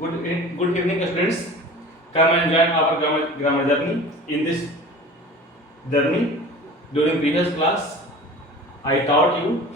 Good evening, students. Come and join our grammar journey. In this journey, during previous class, I taught you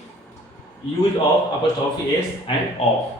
use of apostrophe s and of.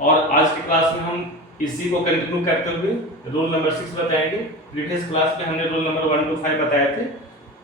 और आज की class में हम इसी को continue करते हुए रूल नंबर 6 बताएंगे। प्रीवियस क्लास में हमने रूल नंबर 1 to 5 बताए थे,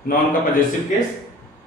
नॉन का पॉजेसिव केस।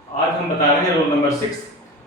आज हम बता रहे हैं रूल नंबर 6।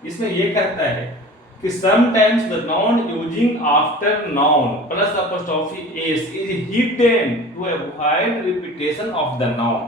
इसमें ये कहता है कि sometimes the noun using after noun plus apostrophe s is hidden to avoid repetition of the noun।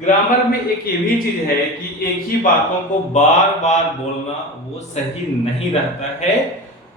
Grammar में एक ये भी चीज है कि एक ही बातों को बार बार बोलना वो सही नहीं रहता है,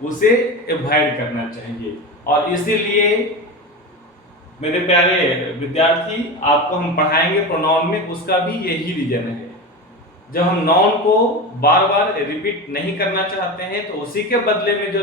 उसे अवॉइड करना चाहिए। और इसीलिए मेरे प्यारे विद्यार्थी, आपको हम पढ़ाएंगे प्रोनाउन में, उसका भी यही रीजन है। जब हम नाउन को बार बार रिपीट नहीं करना चाहते हैं तो उसी के बदले में जो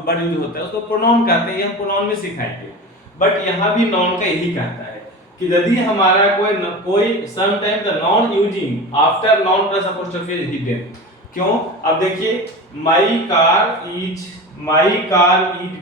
वर्ड यूज होता है उसको प्रोनाउन कहते हैं। ये हम प्रोनाउन में सिखाएंगे। बट यहाँ भी नाउन का यही कहता है कि यदि हमारा कोई sometime the noun using after noun plus apostrophe is hidden. क्यों? अब देखिए, my car is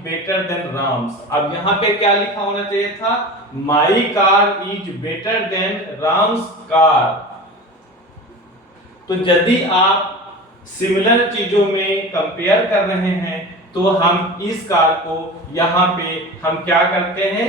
better than Ram's. अब यहाँ पे क्या लिखा होना चाहिए था? My car is better than Ram's car. तो यदि आप सिमिलर चीजों में कंपेयर कर रहे हैं तो हम इस कार को यहाँ पे हम क्या करते हैं?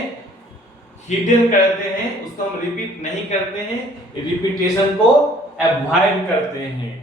हिडन करते हैं, उसको हम रिपीट नहीं करते हैं, रिपीटेशन को अवॉइड करते हैं।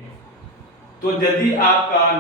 तो यदि आपका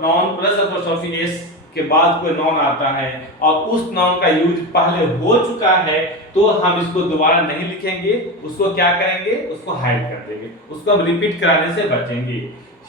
नॉन प्लस अपोस्ट्रोफी एस के बाद कोई नॉन आता है और उस नॉन का यूज पहले हो चुका है तो हम इसको दोबारा नहीं लिखेंगे, उसको क्या करेंगे? उसको हाइड कर देंगे, उसको हम रिपीट कराने से बचेंगे।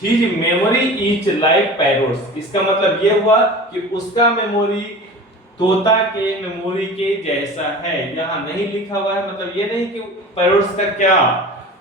His memory is like parrots। इसका मतलब ये हुआ कि उसका मेमोरी तोता के मेमोरी के जैसा है। यहाँ नहीं लिखा हुआ है, मतलब ये नहीं कि पैरोट्स का क्या,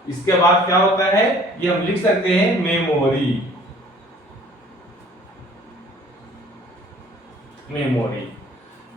इसके बाद क्या होता है ये हम लिख सकते हैं मेमोरी।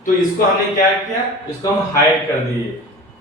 तो इसको हमने क्या किया? इसको हम हाइड कर दिए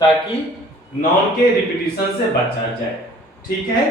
ताकि नॉन के रिपीटिशन से बचा जाए। ठीक है।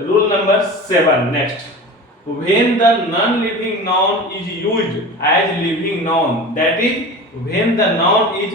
Rule number 7 next. When the non-living noun is used as living noun, that is when the noun is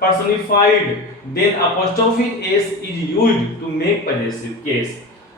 personified, then apostrophe s is used to make possessive case।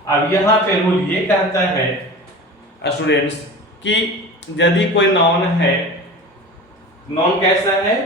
अब यहाँ पे रूल ये कहता है स्टूडेंट्स कि यदि कोई नाउन है, नाउन कैसा है?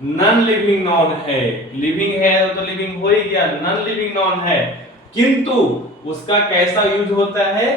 नॉन लिविंग नाउन है। लिविंग है तो लिविंग हो ही गया, नॉन लिविंग नाउन है, किंतु उसका कैसा यूज होता है?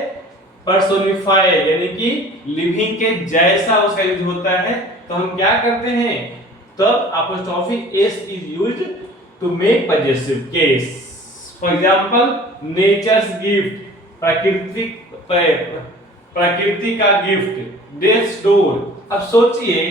पर्सोनिफाई, यानी कि लिविंग के जैसा उसका यूज होता है। तो हम क्या करते हैं? तब apostrophe S is used to make possessive case. For example, nature's gift, प्रकृति का गिफ्ट, डेथ्स डोर। अब सोचिए,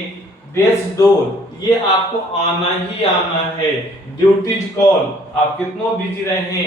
डेथ्स डोर ये आपको आना ही आना है। ड्यूटीज कॉल, आप कितनों बिजी रहे,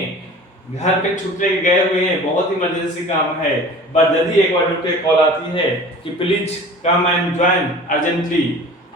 घर पे छुट्टी गए हुए हैं, बहुत इमरजेंसी काम है, बट यदि एक बार ड्यूटी कॉल आती है कि please come and join urgently,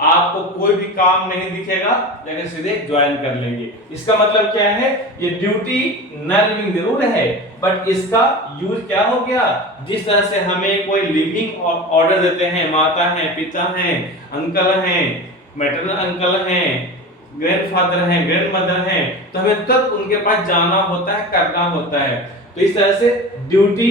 आपको कोई भी काम नहीं दिखेगा, जाके सीधे ज्वाइन कर लेंगे। इसका मतलब क्या है? ये ड्यूटी नॉन लिविंग जरूर है, बट इसका यूज क्या हो गया? जिस तरह से हमें कोई लिविंग ऑर्डर देते हैं, माता हैं, पिता हैं, अंकल हैं, मैटरनल अंकल हैं, ग्रैंडफादर हैं, ग्रैंडमदर हैं, तो हमें तब उनके पास जाना होता है, करना होता है। तो इस तरह से ड्यूटी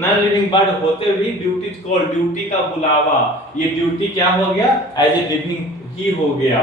नॉन लिविंग वर्ड होते हुए ड्यूटी कॉल, ड्यूटी का बुलावा, ये ड्यूटी क्या हो गया? एज ए लिविंग ही हो गया।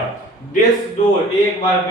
डेथ डोर, एक बार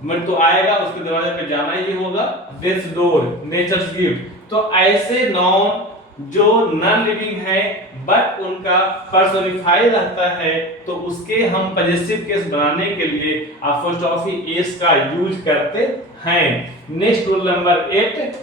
मृत्यु आएगा, उसके दरवाजे पे जाना ही होगा। Death door, nature's gift. तो ऐसे नाउन जो नॉन लिविंग है बट उनका पर्सोनिफाई रहता है, तो उसके हम पॉजेसिव केस बनाने के लिए अपोस्ट्रोफी एस का यूज करते हैं। नेक्स्ट रूल नंबर 8,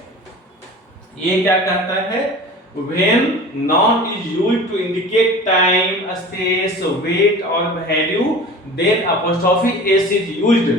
ये क्या कहता है? When noun is used to indicate time, space, weight or value, then apostrophe s is used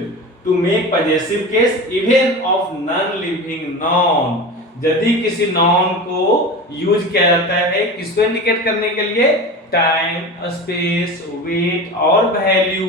to make possessive case even of non-living noun। यदि किसी नाउन को यूज किया जाता है किसको इंडिकेट करने के लिए? टाइम, स्पेस, वेट और वैल्यू,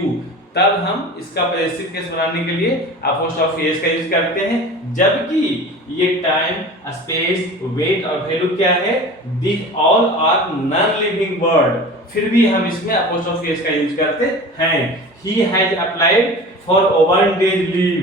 तब हम इसका पॉजेसिव केस बनाने के लिए अपोस्ट्रोफी एस का यूज करते हैं, जबकि ये टाइम, स्पेस, वेट और वैल्यू क्या है, this all are non living word, फिर भी हम इसमें अपोस्ट्रोफी एस का यूज करते हैं। He has applied for 1 day leave,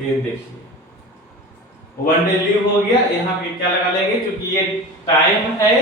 ये देखिए 1 डे लीव हो गया, यहाँ पे क्या लगा लेंगे, क्योंकि ये टाइम है,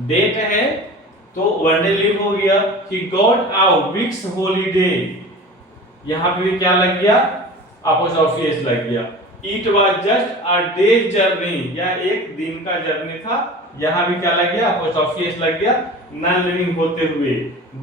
डेट है, तो 1 डे लीव हो गया। He got a weeks holiday, यहाँ पे भी क्या लग गया, अपोस्ट्रोफी एस लग गया। It was just a day journey, यह एक दिन का जर्नी था, यहाँ भी क्या लग गया, अपोस्ट्रोफी एस लग गया नॉन लिविंग होते हुए।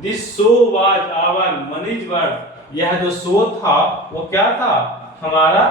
This show was our money's worth, यह जो शो था वो क्या था, हमारा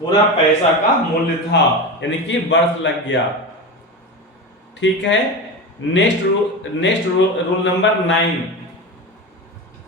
पूरा पैसा का मूल्य था, यानी कि वर्थ लग गया। ठीक है, next rule number 9।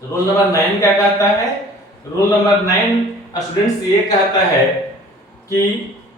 Rule number 9 क्या कहता है, रूल नंबर 9 स्टूडेंट्स ये कहता है कि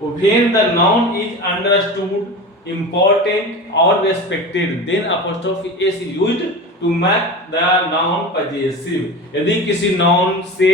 when the noun is understood, important or respected, then apostrophe s is used to make the noun possessive। यदि किसी नाउन से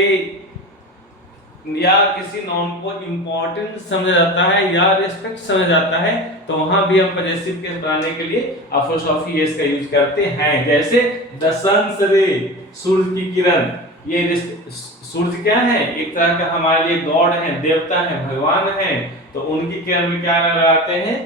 या किसी नाउन को इम्पोर्टेंट समझा जाता है या रिस्पेक्ट समझा जाता है, तो वहां भी हम पॉजेसिव केस बनाने के लिए अपोस्ट्रोफी एस का यूज करते हैं। जैसे द सन्स रे, सूरज की किरण, ये सूरज क्या है, एक तरह का हमारे लिए गॉड है, देवता है, भगवान है, तो उनकी किरण में क्या लगाते हैं,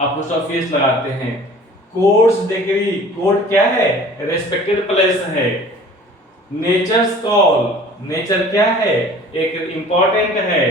अपोस्ट्रोफी एस लगाते हैं। कोर्स डिग्री, कोर्ट क्या है, रेस्पेक्टेड प्लेस है। नेचर्स कॉल, नेचर क्या है, एक इंपॉर्टेंट है।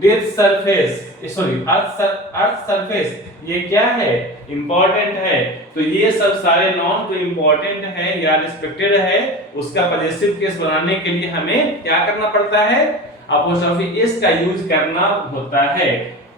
Death surface, sorry earth surface, ये क्या है, इंपॉर्टेंट है। तो ये सब सारे नॉन जो इंपॉर्टेंट है या रिस्पेक्टेड है, उसका पॉजेसिव केस बनाने के लिए हमें क्या करना पड़ता है, अपोस्ट्रोफी एस का यूज करना होता है।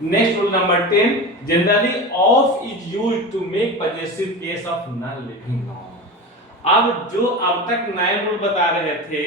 Next rule number 10, generally of is used to make possessive case of non living noun. अब जो अब तक 9 रूल बता रहे थे,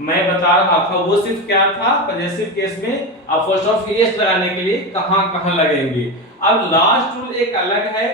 मैं बता रहा था, वो सिर्फ क्या था, पॉजेसिव केस में अपोस्ट्रोफी एस लगाने के लिए कहां-कहां लगेंगे। अब लास्ट रूल एक अलग है,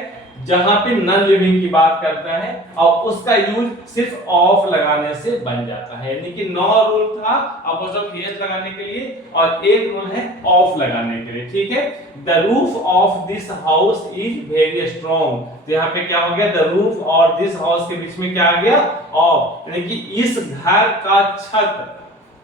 जहां पे नॉन लिविंग की बात करता है और उसका यूज सिर्फ ऑफ लगाने से बन जाता है, यानी कि 9 रूल था अपोस्ट्रोफी एस लगाने के लिए और एक रूल है ऑफ लगाने के लिए। ठीक है, the roof of this house is very strong, तो यहाँ पे क्या हो गया, द रूफ और दिस हाउस के बीच में क्या आ गया, ऑफ, यानी कि इस घर का छत,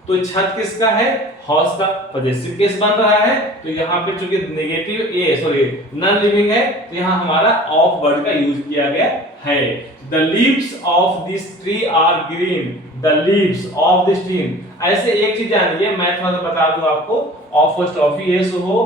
तो छत किसका है, हाउस का, पॉजेसिव केस बन रहा है। तो यहाँ पे चूंकि नेगेटिव नॉन लिविंग है, तो यहाँ हमारा ऑफ वर्ड का यूज किया गया है। The leaves of this tree are green, the leaves of this tree, ऐसे एक चीज जानिए, मैं थोड़ा सा बता दूं आपको, अपोस्ट्रोफी एस हो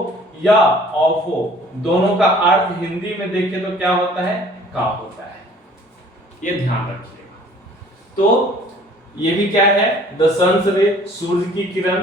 या ऑफ हो, दोनों का अर्थ हिंदी में देखें तो क्या होता है, का होता है, ये ध्यान रखिएगा। तो ये भी क्या है, द सन्स रे, सूरज की किरण,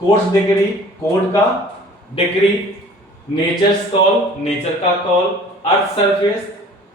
कोर्स डिग्री, कोड का डिग्री, नेचर्स कॉल, नेचर का कॉल, अर्थ सरफेस,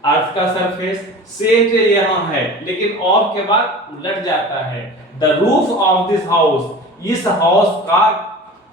अर्थ का सरफेस, सेम से यहां है, लेकिन ऑफ के बाद उलट जाता है। The roof of this house, इस हाउस का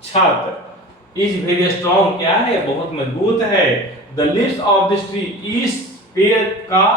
छत, इज वेरी स्ट्रॉन्ग, क्या है, बहुत मजबूत है। The leaves of this tree, इस पेड़ का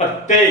पत्ते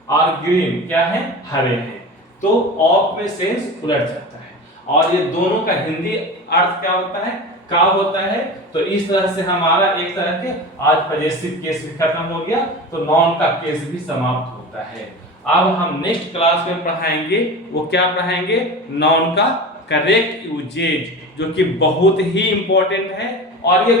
और ग्रीन, क्या है, हरे हैं। तो ऑफ में सेंस उलट जाता है और ये दोनों का हिंदी अर्थ क्या होता है, का होता है। तो इस तरह से हमारा एक तरह के आज पॉजेसिव केस भी खत्म हो गया, तो नॉन का केस भी समाप्त होता है। अब हम नेक्स्ट क्लास में पढ़ाएंगे, वो क्या पढ़ाएंगे, नॉन का करेक्ट यूजेज, जो कि बहुत ही इंपॉर्टेंट है और ये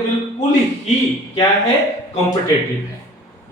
बिल्कुल ही क्या है, कॉम्पिटिटिव है,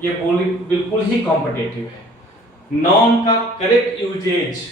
ये बिल्कुल ही कॉम्पिटिटिव है। नाउन का करेक्ट यूजेज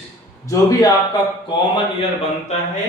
जो भी आपका कॉमन ईयर बनता है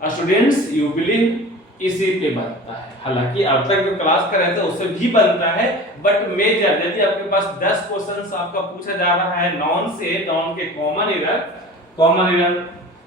स्टूडेंट्स, यू बिलीव इसी पे बनता है। हालांकि अब तक जो क्लास कर रहे थे उससे भी बनता है, बट मेजर यदि आपके पास 10 क्वेश्चंस आपका पूछा जा रहा है नाउन से, नाउन के कॉमन ईयर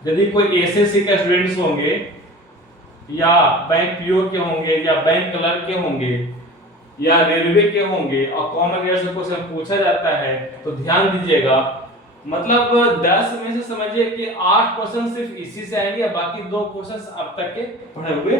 यदि कोई एसएससी के स्टूडेंट्स होंगे या बैंक पीओ के होंगे या बैंक क्लर्क के होंगे या रेलवे के होंगे और कॉमन ईयर से क्वेश्चन पूछा जाता है, तो ध्यान दीजिएगा, मतलब 10 में से समझिए कि 8 क्वेश्चन सिर्फ इसी से आएंगे, बाकी 2 क्वेश्चन अब तक के पढ़े हुए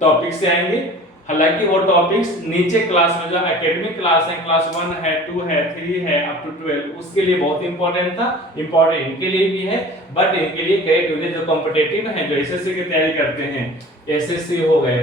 टॉपिक से आएंगे। हालांकि वो टॉपिक्स नीचे क्लास में जो एकेडमिक क्लास है, क्लास 1 है, 2 है, 3 है, अप टू 12, उसके लिए बहुत इंपॉर्टेंट था, इंपॉर्टेंट इनके लिए भी है, बट इनके लिए करेक्ट यूजेज जो कॉम्पिटिटिव है, जो एसएससी की तैयारी करते हैं, एसएससी हो गए,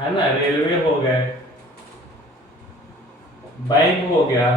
है ना, रेलवे हो गए, बैंक हो गया,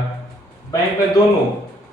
बैंक में दोनों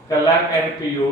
क्लर्क एनपीयू,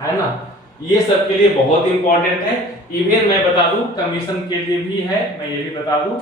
है ना, ये सब के लिए बहुत इंपॉर्टेंट है। इवन मैं बता दूं कमीशन के लिए भी है, मैं ये भी बता दूं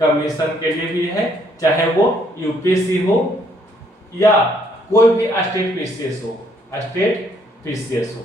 कमीशन के लिए भी है, चाहे वो यूपीएससी हो या कोई भी स्टेट पीसीएस हो, स्टेट पीसीएस हो।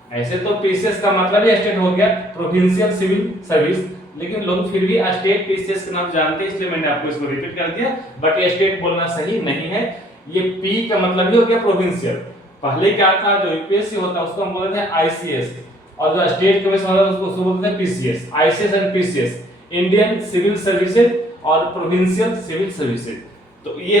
ऐसे तो पीसीएस का मतलब ही स्टेट हो गया, प्रोविंशियल सिविल सर्विस, लेकिन लोग फिर भी स्टेट पीसीएस के नाम जानते हैं, इसलिए मैंने आपको इसको रिपीट कर दिया, बट ये स्टेट बोलना सही नहीं है। ये पी का मतलब ही हो गया प्रोविंशियल। पहले क्या था, जो यूपीएससी होता है उसको हम बोलते हैं आईसीएस, और जो स्टेट कमीशन होता है उसको बोलते हैं PCS. ICS and PCS, Indian civil services और प्रोविंशियल सिविल सर्विसेज। तो ये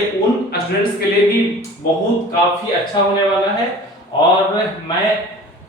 उन स्टूडेंट्स के लिए भी बहुत काफी अच्छा होने वाला है, और मैं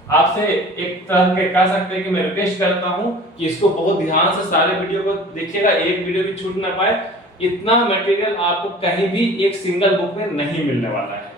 आपसे एक तरह के कह सकते हैं कि मैं रिक्वेस्ट करता हूं कि इसको बहुत ध्यान से सारे वीडियो को देखिएगा, एक वीडियो भी छूट ना पाए। इतना मटेरियल आपको कहीं भी एक सिंगल बुक में नहीं मिलने वाला है।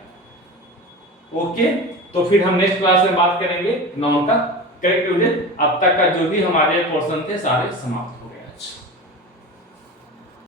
ओके, तो फिर हम नेक्स्ट क्लास में बात करेंगे नाउन का करेक्ट यूजेज। अब तक का जो भी हमारे पोर्शन थे सारे समाप्त हो